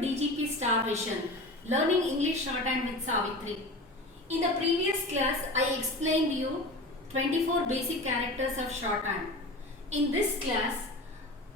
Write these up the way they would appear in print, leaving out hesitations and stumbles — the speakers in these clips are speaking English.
DGP Star Vision, Learning English Shorthand with Savitri. In the previous class, I explained you 24 basic characters of shorthand. In this class,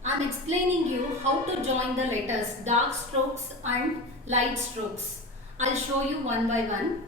I am explaining you how to join the letters dark strokes and light strokes. I'll show you one by one.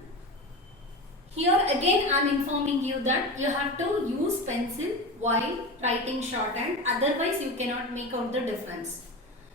Here again I am informing you that you have to use pencil while writing shorthand, otherwise you cannot make out the difference.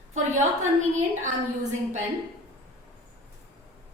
For your convenience I am using pen.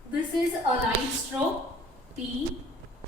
This is a light stroke P,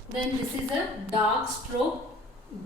then this is a dark stroke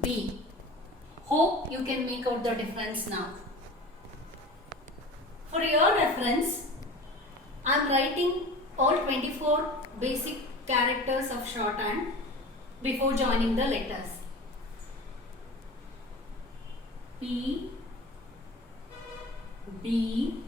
B. Hope you can make out the difference now. For your reference, I am writing all 24 basic characters of shorthand before joining the letters. P, B,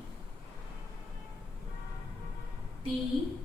T,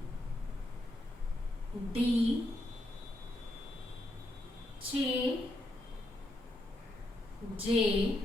D, J, J,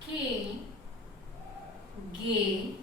K, G,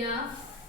F,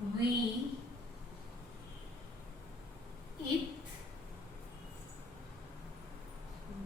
V, it,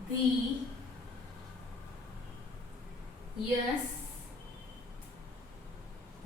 the, yes,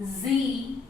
Z,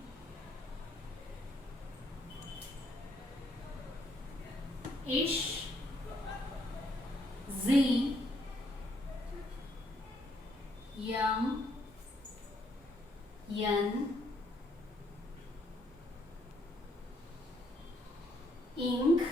ish, Z, yum, yan, ink,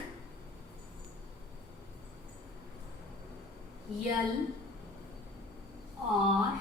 yell, or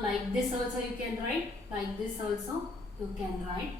like this also you can write, like this also you can write.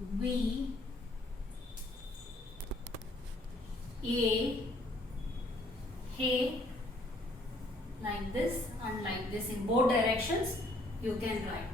V, A, hey, like this and like this in both directions you can write.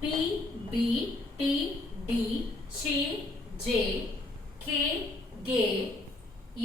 P, B, T, D, C, J, K, G,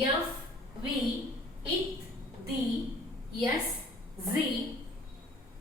F, V, it, the, yes, Z,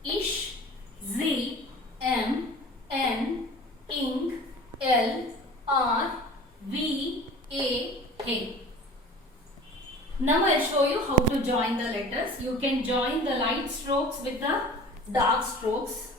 ish, Z, M, N, ink, L, R, V, A, hey. Now I'll show you how to join the letters. You can join the light strokes with the dark strokes.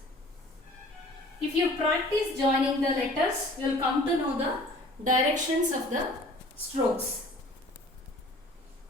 If you practice joining the letters, you will come to know the directions of the strokes.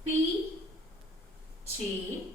P, J,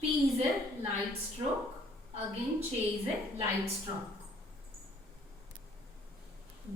P is a light stroke, again J is a light stroke.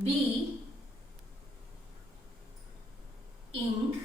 B, ink,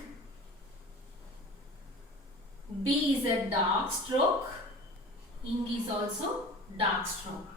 B is a dark stroke, ink is also dark stroke.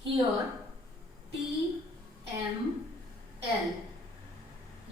Here T, M, L,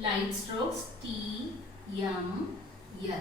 light strokes T, M, L.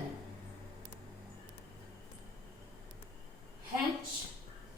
H,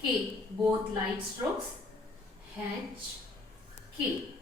K, both light strokes H, K.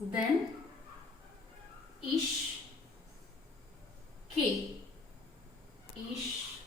Then ish, K, ish,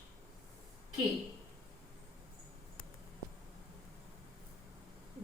K.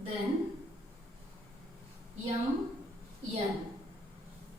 Then yum, yan,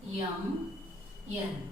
yum, yan.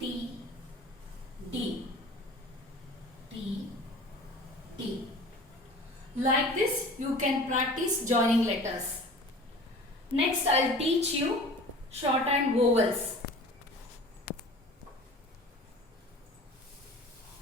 T, D, T, D. Like this you can practice joining letters. Next I'll teach you shorthand vowels.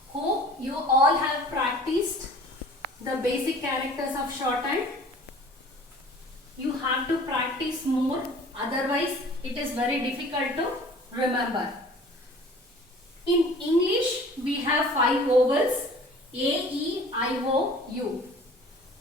Hope you all have practiced the basic characters of shorthand. You have to practice more, otherwise it is very difficult to remember. In English we have 5 vowels A, E, I, O, U.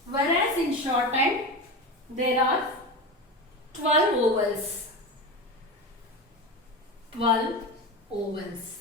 Whereas in shorthand there are 12 vowels. 12 vowels.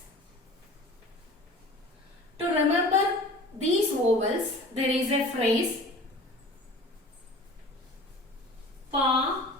To remember these vowels, there is a phrase pa,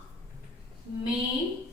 may,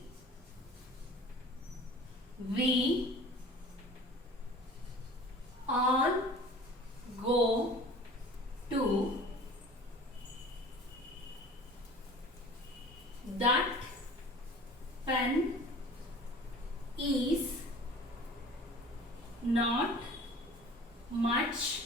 we, all go to, that pen is not much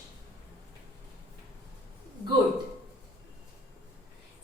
good.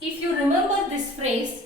If you remember this phrase,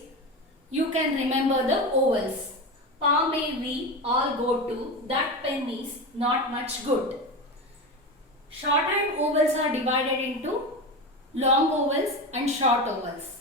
you can remember the vowels. Pa, may, we, all go to, that pen is not much good. Shorthand vowels are divided into long vowels and short vowels.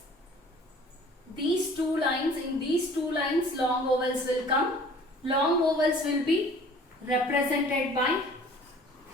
These two lines, in these two lines, long vowels will come. Long vowels will be represented by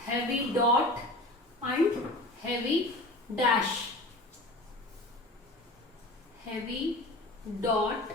heavy dot and heavy dash. Heavy dot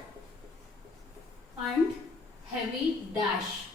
and heavy dash.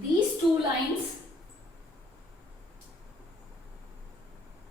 These two lines,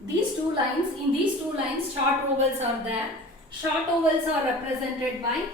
in these two lines, short vowels are there. Short vowels are represented by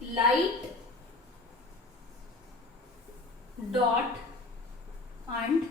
light dot and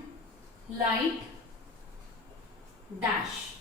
light dash.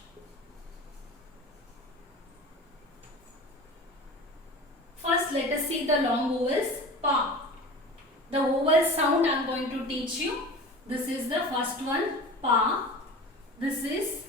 First, let us see the long vowels. Pa. The vowel sound I am going to teach you. This is the first one, pa. This is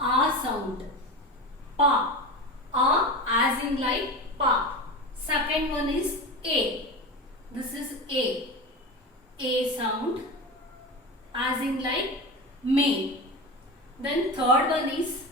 a sound, pa. A as in like pa. Second one is a. This is a. A sound as in like may. Then third one is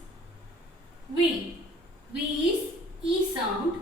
we. We is e sound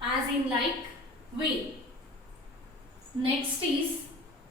as in like we. Next is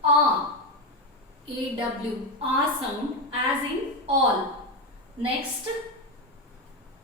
a. A-W, a sound as in all. Next,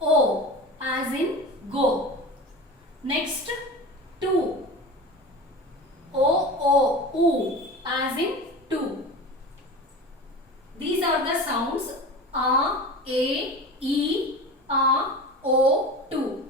o as in go. Next, two. O, u as in two. These are the sounds a, e, a, o, two.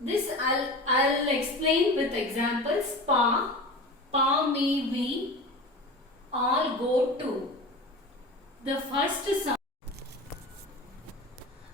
This I'll explain with examples. Pa, pa, me, we, all go to. The first sound,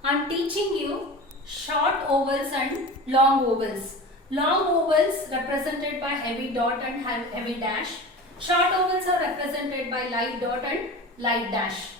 I am teaching you short vowels and long vowels. Long vowels represented by heavy dot and heavy dash. Short vowels are represented by light dot and light dash.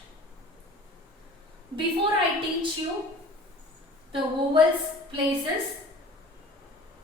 Before I teach you the vowels places,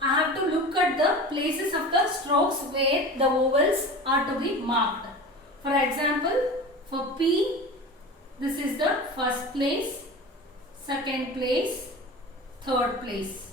I have to look at the places of the strokes where the vowels are to be marked. For example, for P, this is the first place, second place, third place.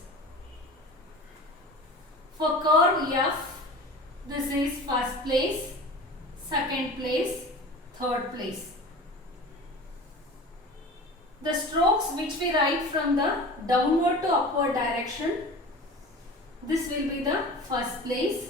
For curve F, this is first place, second place, third place. The strokes which we write from the downward to upward direction, this will be the first place,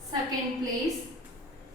second place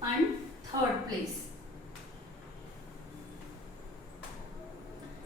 and third place.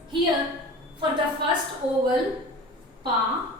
Here for the first vowel pa,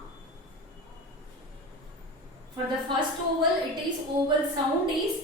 for the first vowel it is vowel sound is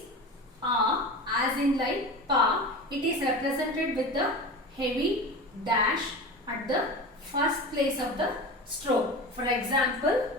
a as in like pa. It is represented with the heavy dash at the first place of the stroke. For example,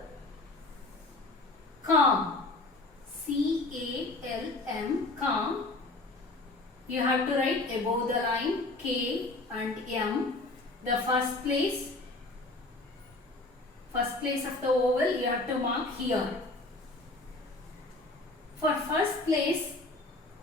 calm, C-A-L-M, calm. You have to write above the line K and M. The first place of the vowel you have to mark here. For first place,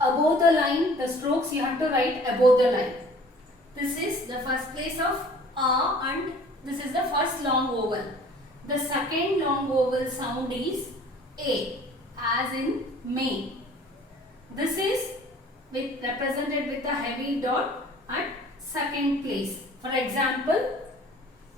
above the line, the strokes you have to write above the line. This is the first place of A and this is the first long vowel. The second long vowel sound is A as in May. This is represented with a heavy dot at second place. For example,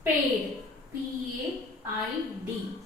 paid, P-A-I-D.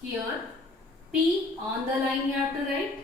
Here P on the line you have to write.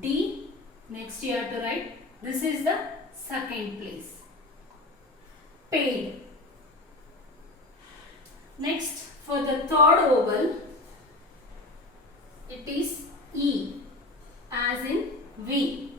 D next you have to write. This is the second place. Paid. Next, for the third oval, it is E as in V.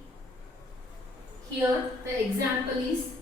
Here the example is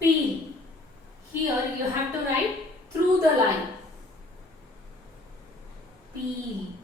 P. Here you have to write through the line. P.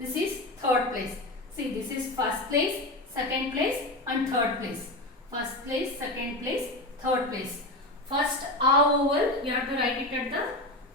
This is third place. See, this is first place, second place and third place. First place, second place, third place. First A oval, you have to write it at the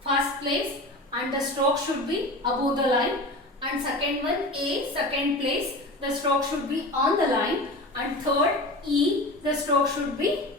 first place and the stroke should be above the line. And second one A, second place, the stroke should be on the line. And third E, the stroke should be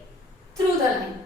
through the line.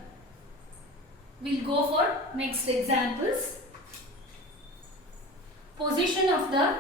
We'll go for next examples. Position of the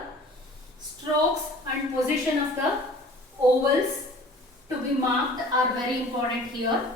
strokes and position of the ovals to be marked are very important here.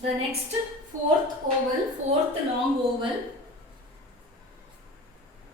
The next fourth oval, fourth long oval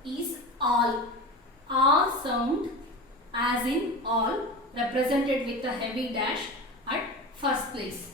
is all. A sound as in all, represented with a heavy dash at first place.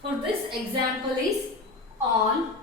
For this example is all.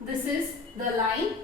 This is the line,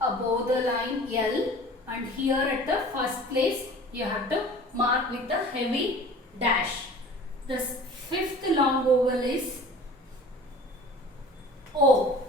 above the line L, and here at the first place you have to mark with the heavy dash. The fifth long oval is O,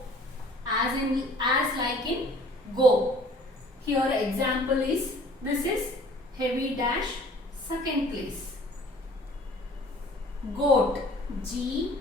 as like in go. Here example is, this is heavy dash second place. Goat, G,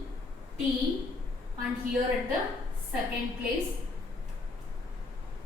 T, and here at the second place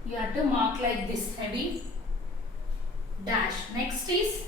you have to mark like this, heavy dash. Next is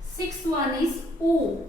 sixth one is O,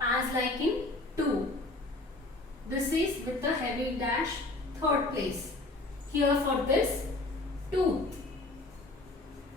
as like in two. This is with the heavy dash third place. Here for this tooth,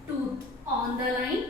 tooth on the line.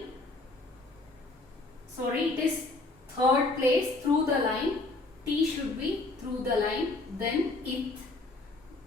Sorry, it is third place through the line. T should be through the line, then it,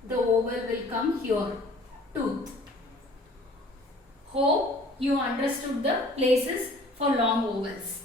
the oval will come here, tooth. Hope you understood the places for long ovals.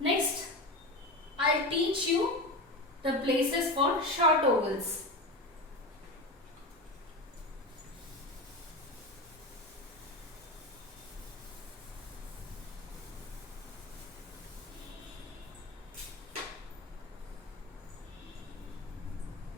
Next, I'll teach you the places for short ovals.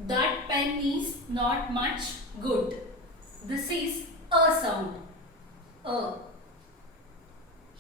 That pen is not much good. This is a sound. A.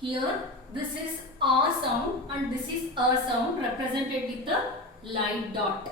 Here this is a sound and this is a sound represented with the light dot.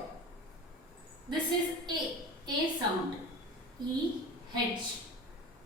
This is a sound. E, H.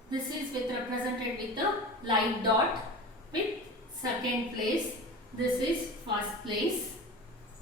This is represented with the light dot with second place. This is first place.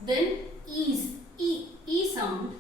Then E sound.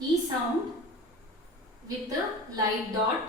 E sound with the light dot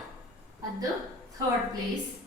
at the third place,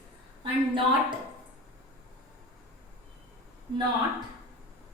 and not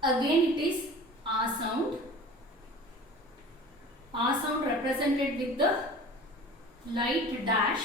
again it is A sound. A sound represented with the light dash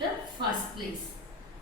the first place.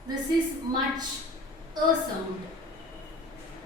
This is much. A sound.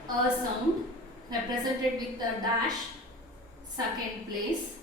A sound represented with the dash second place.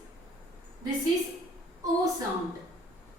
This is O sound.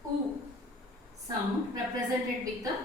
O sound represented with the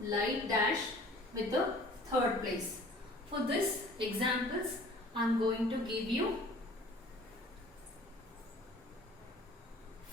light dash with the third place. For this examples, I am going to give you.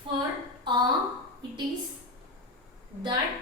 For A, it is that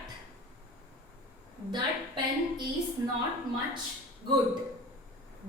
pen is not much good.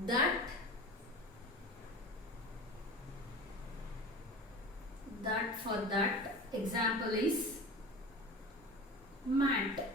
That for that example is mat.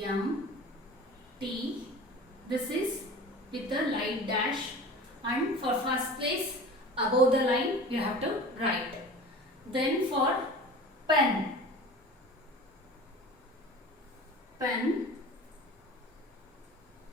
M, T. This is with the light dash, and for first place above the line you have to write. Then for pen. Pen.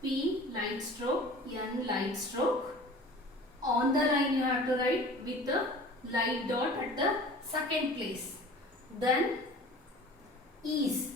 P light stroke, N light stroke, on the line you have to write with the light dot at the second place. Then is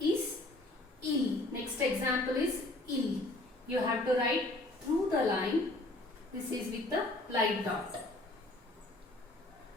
ill. Next example is ill. You have to write through the line. This is with the light dot.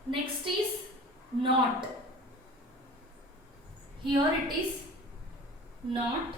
Next is not. Here it is not.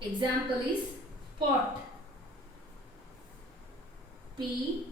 Example is pot. P,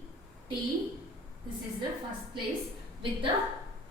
T. This is the first place with the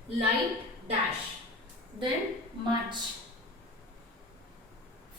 light dash. Then much.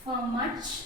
For much,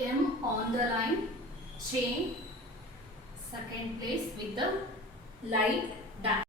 M on the line, chain, second place with the light dash.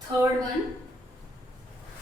Third one,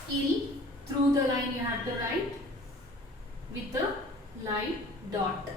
ill, through the line you have to write with the light dot.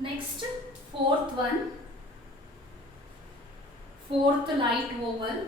Next, fourth one, fourth light vowel,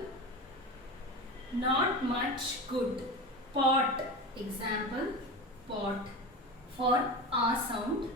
not much good. Pot, example, pot. For R sound,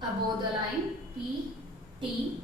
above the line, P, T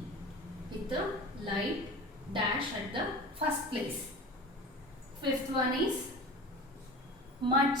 with the light dash at the first place. Fifth one is much.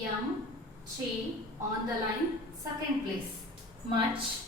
M, chain on the line, second place. Much.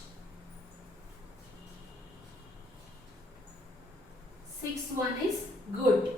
Sixth one is good.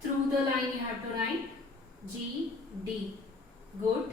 Through the line you have to write G, D. Good.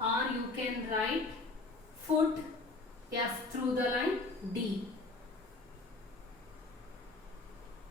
Or you can write foot, F through the line, D.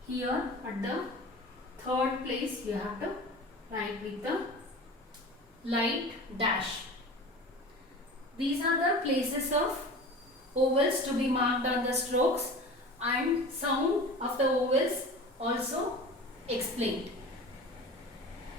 Here at the third place you have to write with the light dash. These are the places of vowels to be marked on the strokes, and sound of the vowels also explained.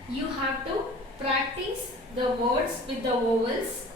You have to practice the words with the vowels.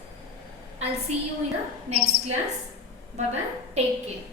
I'll see you in the next class. Bye bye. Take care.